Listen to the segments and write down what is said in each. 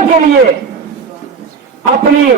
اللہ के लिए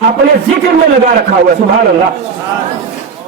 अपने जिक्र में लगा रखा हुआ है। सुभान अल्लाह।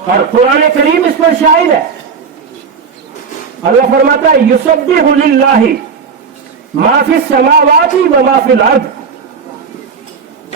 और कुरान करीम इस पर शाहिद है। अल्लाह फरमाता है युसब्बिहु लिल्लाहि मा फिस समावाति व मा फिल अर्द।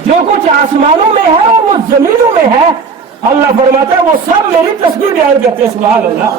जो कुछ आसमानों में है और वो जमीनों में है, अल्लाह फरमाता है वो सब मेरी तस्बीह बयान करते हैं। सुभान अल्लाह।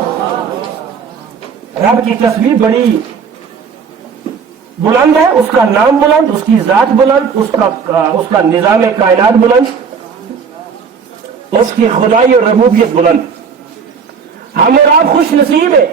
रब की तस्बीह बड़ी बुलंद है, उसका नाम बुलंद, उसकी जात बुलंद, उसका निजाम कायनात बुलंद, उसकी खुदाई और रबूबियत बुलंद। हम और आप खुश नसीब है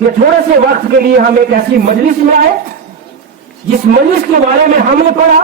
कि थोड़े से वक्त के लिए हम एक ऐसी मजलिस में आए जिस मजलिस के बारे में हमने पढ़ा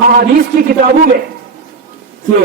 अहादीस की किताबों में कि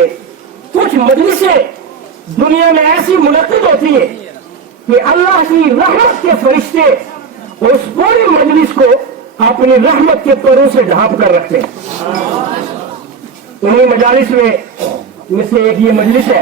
कुछ मजलिसें दुनिया में ऐसी मुनक्किद होती है कि अल्लाह की रहमत के फरिश्ते उस पूरी मजलिस को अपनी रहमत के परों से ढांप कर रखते हैं। उन्हीं मजालिस में से एक ये मजलिस है,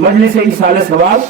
मजलिस इसाले सवाब,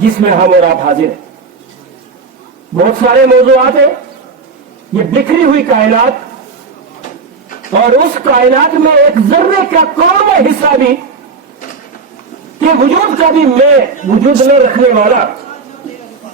जिसमें हम और आप हाजिर हैं। बहुत सारे मौजूआत हैं। ये बिखरी हुई कायनात और उस कायनात में एक जर्रे का कौन हिस्सा भी कि वजूद का भी मैं वजूद न रखने वाला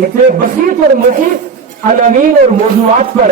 इतने बसीत और मुहीत अनवीन और मौजूआत पर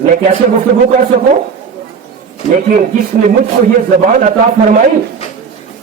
मैं कैसे गुफ्तगू कर सकूं। लेकिन जिसने मुझको ये जबान अता फरमाई,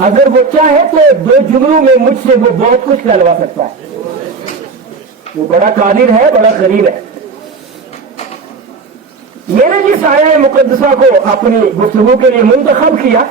अगर वो चाहे तो दो जुमलों में मुझसे वो बहुत कुछ कहलवा सकता है। वो बड़ा कादिर है, बड़ा करीब है। मैंने जिस आया मुकद्दसा को अपनी गुफ्तगू के लिए मुंतखब किया,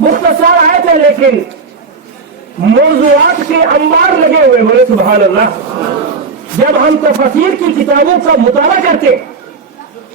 मुख्तसर आयत है लेकिन मौजूआत के अंबार लगे हुए। बोले सुभान अल्लाह। जब हम तफसीर की किताबों का मुताला करते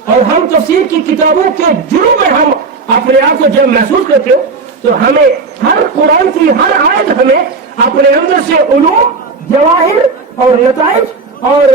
और हम तफसीर की किताबों के जुर्म में हम अपने आप को जब महसूस करते हो तो हमें हर कुरान की हर आयत हमें अपने अंदर से उलूम, जवाहिर और नताइज और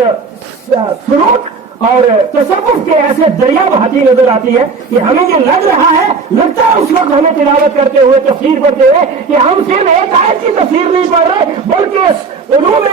फुरूक और तसव्वुफ के ऐसे दरिया बहाती नजर आती है कि हमें ये लग रहा है, लगता है उस वक्त हमें तिलावत करते हुए, तफसीर करते हुए कि हम सिर्फ एक आयत की तफसीर नहीं पढ़ रहे, बल्कि उलूम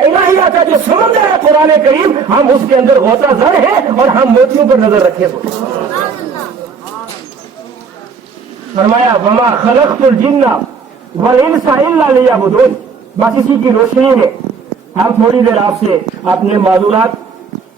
इलाहिया का जो समंदर है कुरान करीम, हम उसके अंदर गोता जर है और हम मोतियों पर नजर रखे हुए। फरमाया वमा खलक़तुल जिन्ना वल इंसा इल्ला लियअबुदून। बस इसी की रोशनी में हम थोड़ी देर आपसे अपने माजूरात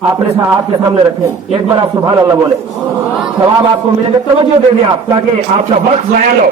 आपके सामने रखें। एक बार आप सुभान अल्लाह बोले, सवाब आपको मिलेगा। तवज्जो दे दें आप ताकि आपका वक्त जाया न हो।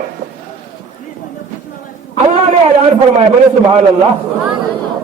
अल्लाह ने ऐलान फरमाया, बोले सुभान अल्लाह।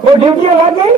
वो ड्यूटियां लग गई,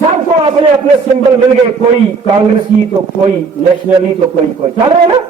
सबको अपने अपने सिंबल मिल गए। कोई कांग्रेसी तो कोई नेशनली तो कोई चल रहे ना,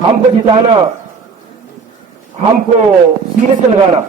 हमको जिताना, हमको सीरीज लगाना।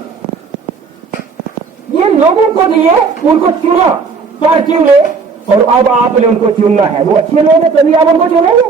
ये लोगों को दिए, उनको चुना पार्टियों ने और अब आपने उनको चुनना है। वो अच्छे लोग हैं तभी आप उनको चुनेंगे,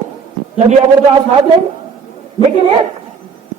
तभी आप उनका आप साथ देंगे। लेकिन एक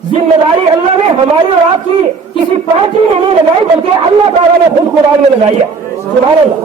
जिम्मेदारी अल्लाह ने हमारी और आपकी किसी पार्टी में नहीं लगाई, बल्कि अल्लाह ताला ने खुद कुरान में लगाई है। सुभान अल्लाह।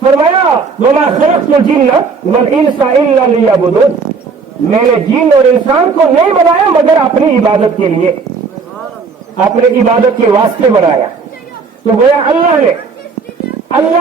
फरमाया वमा खलक़तुल जिन्ना वल इंसा इल्ला लियअबुदून। मैंने जिन और इंसान को नहीं बनाया मगर अपनी इबादत के लिए, अपनी इबादत के वास्ते बनाया। तो गोया अल्लाह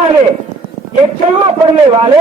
ने एक कलमा पढ़ने वाले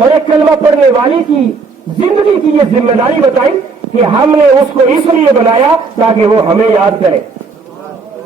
और एक कलमा पढ़ने वाली की जिंदगी की ये जिम्मेदारी बताई कि हमने उसको इसलिए बनाया ताकि वो हमें याद करे।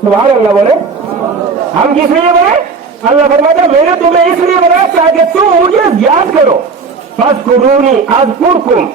सुभान अल्लाह बोले। हम किस लिए बने? अल्लाह फरमाता मैंने तुम्हें इसलिए बनाया ताकि तुम मुझे याद करो। फज़कुरूनी अज़कुरकुम।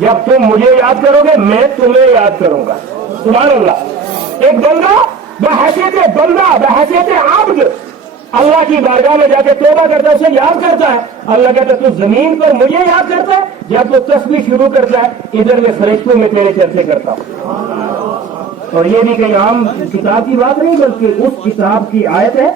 जब तुम मुझे याद करोगे मैं तुम्हें याद करूंगा। सुभान अल्लाह। एक बंदा बहैसियत बंदा, बहैसियत आब्द अल्लाह की बारगाह में जाके तौबा करता है, उसे याद करता है। अल्लाह कहता है तू जमीन पर मुझे याद करता है, जब तू तस्बीह शुरू करता है इधर मैं फरिश्तों में तेरे चर्चे करता हूं। और ये भी कहीं आम किताब की बात नहीं, बल्कि उस किताब की आयत है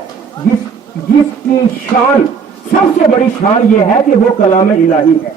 जिसकी शान, सबसे बड़ी शान ये है कि वो कलाम इलाही है।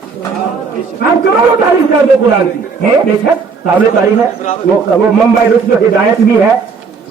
आप करोड़ों तारीफ कर दो कुरान की, है बेशक काबिल तारीफ है। वो मुंबई रुश्द हिदायत भी है,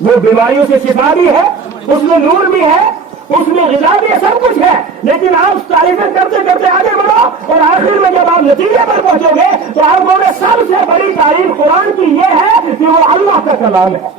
वो बीमारियों से शिफा भी है, उसमें नूर भी है, उसमें ग़िज़ा भी है, सब कुछ है। लेकिन आप तारीफें करते करते आगे बढ़ो और आखिर में जब आप नतीजे पर पहुंचोगे तो आप बोले सबसे बड़ी तारीफ कुरान की ये है कि वो अल्लाह का कलाम है।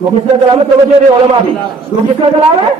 तो किसका कलाम है? तवज्जो दे उलमा भी। तो किसका कलाम है?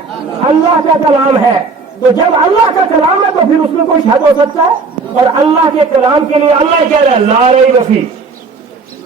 अल्लाह का कलाम है। तो जब अल्लाह का कलाम है तो फिर इसमें कोई शक हो सकता है? और अल्लाह के कलाम के लिए अल्लाह कह रहा है ला रैब फीह,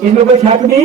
इसमें कोई शक भी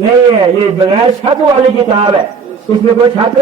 नहीं है, ये बगैर शक वाली किताब है, इसमें कोई शक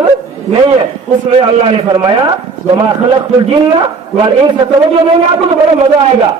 नहीं है। उसमें अल्लाह ने फरमाया वमा खलक़तुल जिन्ना वल इंसा, तवज्जो देंगे आपको तो बड़ा मजा आएगा।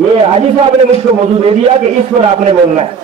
ये हाजी साहब ने मुझको मौजू दे दिया कि इस पर आपने बोलना है।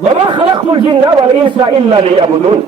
वमा खलक़तुल जिन्ना वल इंसा इल्ला लियअबुदून,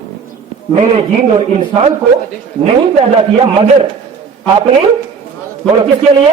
मैंने जिन और इंसान को नहीं पैदा किया मगर अपनी, बोलो किसके लिए?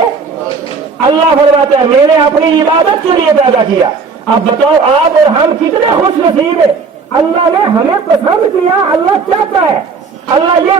अल्लाह फरमाता है मैंने अपनी इबादत के लिए पैदा किया। अब बताओ आप और हम कितने खुश नसीब है, अल्लाह ने हमें पसंद किया। अल्लाह चाहता है, अल्लाह ये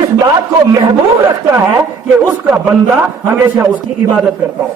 इस बात को महबूब रखता है कि उसका बंदा हमेशा उसकी इबादत करता है।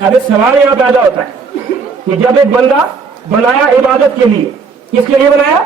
अब एक सवाल यहां पैदा होता है कि जब एक बंदा बनाया इबादत के लिए, किसके लिए बनाया?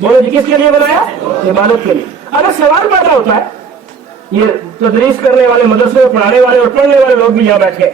बोलो जी किसके लिए बनाया? इबादत के लिए। अब एक सवाल पैदा होता है, ये तदरीस करने वाले, मदरसे में पढ़ाने वाले और पढ़ने वाले लोग भी यहां बैठे,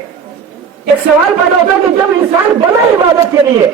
एक सवाल पैदा होता है कि जब इंसान बना इबादत के लिए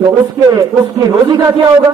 तो उसकी रोजी का क्या होगा?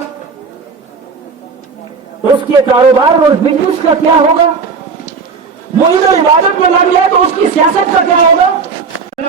उसके कारोबार और बिजनेस का क्या होगा? वो इधर इबादत में लग जाए तो उसकी सियासत का क्या होगा?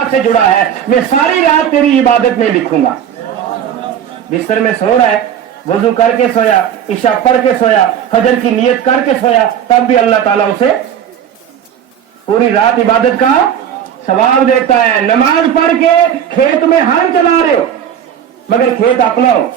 से जुड़ा है, मैं सारी रात तेरी इबादत में लिखूंगा। बिस्तर में सो रहा है, वजू करके सोया, इशा पढ़ के सोया, फजर की नियत करके सोया, तब भी अल्लाह ताला उसे पूरी रात इबादत का सवाब देता है। नमाज पढ़ के खेत में हल चला रहे हो, मगर खेत अपना हो,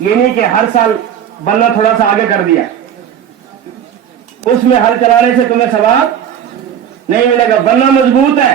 ये नहीं कि हर साल बल्ला थोड़ा सा आगे कर दिया, उसमें हल चलाने से तुम्हें सवाब नहीं मिलेगा। बल्ला मजबूत है,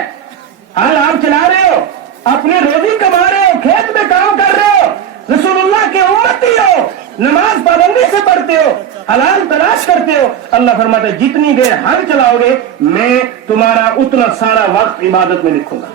हल आप चला रहे हो, अपने रोजी कमा रहे हो, खेत में काम कर रहे हो, रसूलुल्लाह के उम्मती हो, नमाज पाबंदी से पढ़ते हो, हलाल तलाश करते हो। अल्लाह फरमाता है जितनी देर हल चलाओगे मैं तुम्हारा उतना सारा वक्त इबादत में लिखूंगा।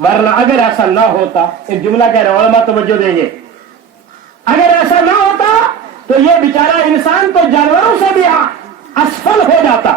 वरना अगर ऐसा ना होता, एक जुमला कह रहे हैं उलमा तवज्जो देंगे, अगर ऐसा ना होता तो ये बेचारा इंसान तो जानवरों से भी असफल हो जाता,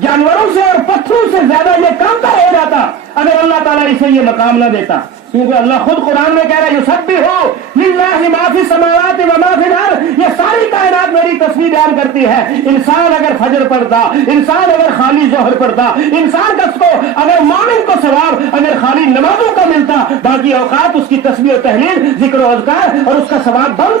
जानवरों से और पत्थरों से ज्यादा ये कमतर हो जाता अगर अल्लाह ताला इसे ये मकाम ना देता। क्योंकि अल्लाह खुद कुरान में कह रहा है युसब्बिहु लिल्लाहि मा फिस समावाति व मा फिल अर्द, ये सारी कायनात मेरी तस्बीह बयान करती है। इंसान अगर फजर पढ़ता, इंसान अगर खाली जोहर पढ़ता, इंसान को अगर मोमिन को सवाब अगर खाली नमाजों का मिलता, बाकी औकात उसकी तस्बीह और तहलील, जिक्र और अज़कार और उसका सवाब बंद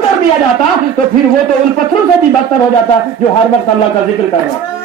कर दिया जाता, तो फिर वो तो उन पत्थरों से भी बदतर हो जाता जो हर वक्त अल्लाह का जिक्र कर रहा है।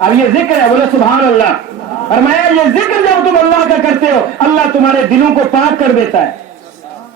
अब ये जिक्र है, बोले सुभान अल्लाह। और मैं ये जिक्र जब तुम अल्लाह का करते हो, अल्लाह तुम्हारे दिलों को पाक कर देता है,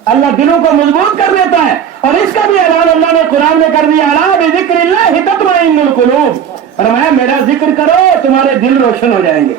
अल्लाह दिलों को मजबूत कर देता है। और इसका भी ऐलान अल्लाह ने कुरान में कर दिया, अला बिज़िक्रिल्लाहि तत्मइन्नुल क़ुलूब, और मैं मेरा जिक्र करो तुम्हारे दिल रोशन हो जाएंगे।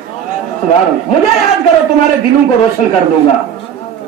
सुभान अल्लाह, मुझे याद करो तुम्हारे दिलों को रोशन कर दूंगा।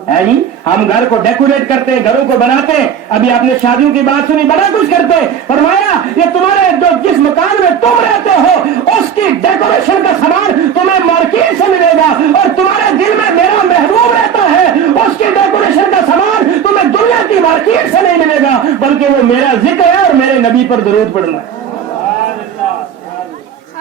है जी, हम घर को डेकोरेट करते हैं, घरों को बनाते हैं, अभी आपने शादियों की बात सुनी, बड़ा कुछ करते हैं। फरमाया ये तुम्हारे जो जिस मकान में तुम रहते हो उसकी डेकोरेशन का सामान तुम्हें मार्केट से मिलेगा, और तुम्हारे दिल में मेरा महबूब रहता है, उसकी डेकोरेशन का सामान तुम्हें दुनिया की मार्केट से नहीं मिलेगा, बल्कि वो मेरा जिक्र है और मेरे नबी पर दरूद पढ़ना है।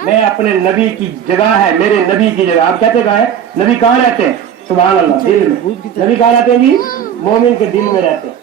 मैं अपने नबी की जगह है, मेरे नबी की जगह। आप कहते कहाँ है? नबी कहाँ रहते हैं? सुभान अल्लाह, दिल में। नबी कहाँ रहते हैं जी? मोमिन के दिल में रहते हैं।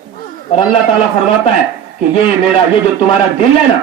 और अल्लाह ताला फरमाता है कि ये मेरा, ये जो तुम्हारा दिल है ना,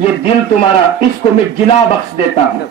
ये दिल तुम्हारा, इसको मैं जिला बख्श देता हूँ,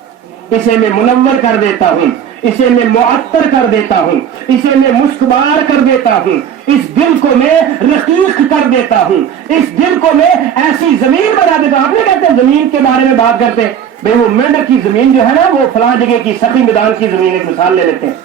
इसे मैं मुनव्वर कर देता हूँ, इसे मैं मुअत्तर कर देता हूँ, इसे मैं मुश्कबार कर देता हूँ, इस दिल को मैं रकीक कर देता हूँ, इस दिल को मैं ऐसी जमीन बना देता हूँ। आपने कहते हैं जमीन के बारे में बात करते हैं, भाई वो मेंढक की जमीन जो है ना, वो फलां जगह की सखी मैदान की जमीन, एक मिसाल ले लेते हैं।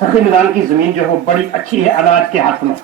सखी मैदान की जमीन जो है वो बड़ी अच्छी है अनाज के हाथ में,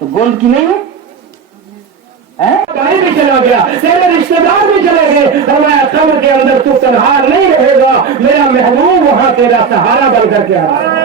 तो गोल्ड की नहीं है, गाड़ी भी चला गया, तेरे रिश्तेदार भी चले गए, और मैं कब्र के अंदर तू तन्हार नहीं रहेगा, मेरा महबूब वहां तेरा सहारा बन करके आया।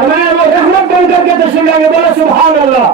मैं वो रहमत बन करके तस्वीर बोला सुभान अल्लाह।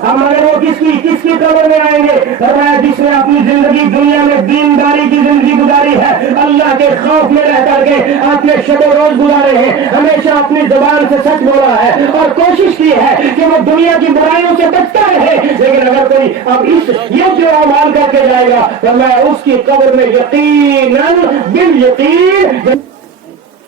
अब मगर वो किसकी कब्र में आएंगे? फरमाया जिसने अपनी जिंदगी दुनिया में दीनदारी की जिंदगी गुजारी है, अल्लाह के खौफ में रह करके अपने शब रोज गुजारे हैं, हमेशा अपनी जुबान से सच बोला है और कोशिश की है कि वो दुनिया की बुराइयों से बचता रहे। लेकिन अगर कोई अब ये जो अमाल करके जाएगा तो मैं उसकी कब्र में यकीनन बिल यकीन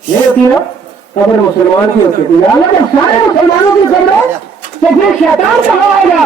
ये होती है कब्र मुसलमान की होती थी। अगर सारे मुसलमानों की कब्र है तो फिर शैतान कहाँ आएगा?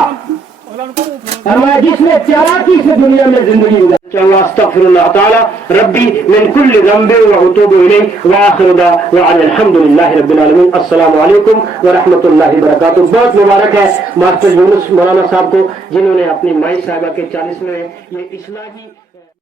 हमारे जिसने चालाकी से दुनिया में जिंदगी गुजारी। अस्तगफिरुल्लाह ताला रब्बी मिन कुल्ली ज़ंबिन व अतूबु इलैहि व आखिरु दअवाना अल्हम्दुलिल्लाहि रब्बिल आलमीन। अस्सलामु अलैकुम व रहमतुल्लाहि व बरकातुहू। बहुत मुबारक है मास्टर यूनुस मौलाना साहब को जिन्होंने अपनी माई साहिबा के 40वें ये इस्लाही